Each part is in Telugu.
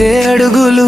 నడిచే అడుగులు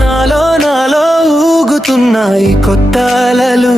నాలో ఊగుతున్నాయి కొత్త అలలు.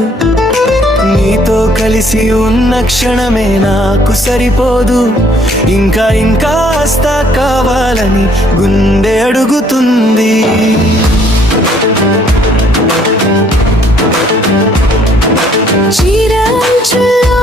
నీతో కలిసి ఉన్న క్షణమే నాకు సరిపోదు, ఇంకా ఇంకా కావాలని గుండె అడుగుతుంది. చీరంచుల్లో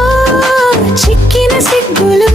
చిక్కిన సిగ్గులు,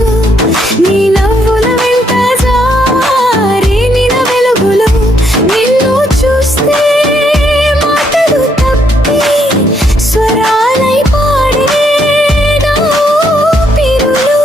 నీ నవ్వుల వెంట జారేమిన వెలుగులు. నిన్ను చూస్తే మాటలు తప్పి స్వరాలై పాడే నా ఊపిరులు.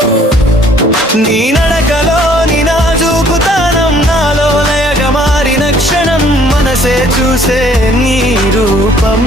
నీ నడకలోని నాజూకుతనం నాలో లయగా మారిన క్షణం, మనసే చూసే నీ రూపం.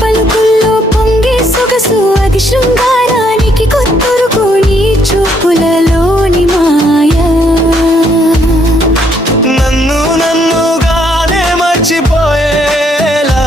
పలుకుల్లో పొంగే సొగసు అది శృంగారానికి కొత్తరుకు, నీ చూపులలోని మాయా నన్నుగానే మర్చిపోయేలా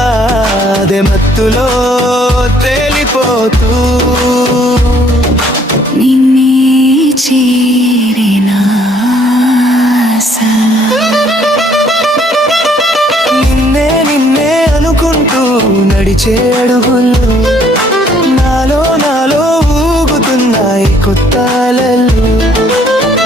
అదే మత్తులో తేలిపోతూ నిన్నే చేరినా నడిచే అడుగులు నాలో ఊగుతున్నాయి కొత్త అలలు.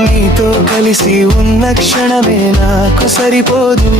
నీతో కలిసి ఉన్న క్షణమే నాకు సరిపోదు,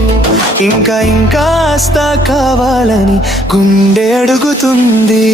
ఇంకా ఇంకా కావాలని గుండె అడుగుతుంది.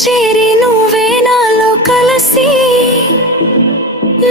చేరి నువ్వే నాలో కలిసి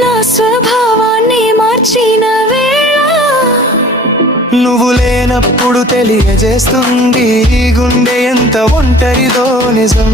నా స్వభావాన్ని మార్చిన వేళ, నువ్వు లేనప్పుడు తెలియజేస్తుంది ఈ గుండె ఎంత ఒంటరిదో నిజం.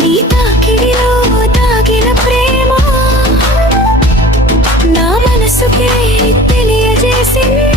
నీ తాకిడిలో తాగిన ప్రేమ నా మనసుకే తెలియజేసింది.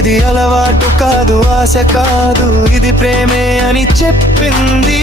ఇది అలవాటు కాదు, ఆశ కాదు, ఇది ప్రేమే అని చెప్పింది.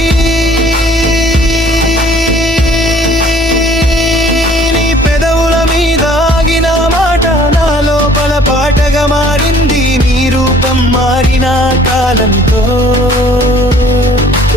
నీ పెదవుల మీద ఆగిన మాట నా లోపల పాటగా మారింది. నీ రూపం మారిన కాలంతో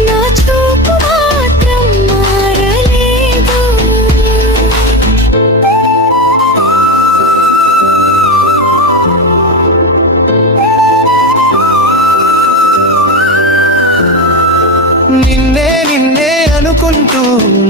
నా చూపు మాత్రం మారలేదు. నిన్నే అనుకుంటూ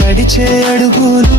నడిచే అడుగులు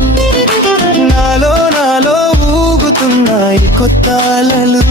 నాలో ఊగుతున్నాయి కొత్త అలలు.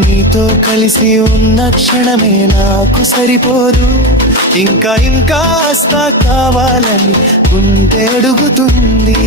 నీతో కలిసి ఉన్న క్షణమే నాకు సరిపోదు, ఇంకా ఇంకా కావాలని గుండె అడుగుతుంది.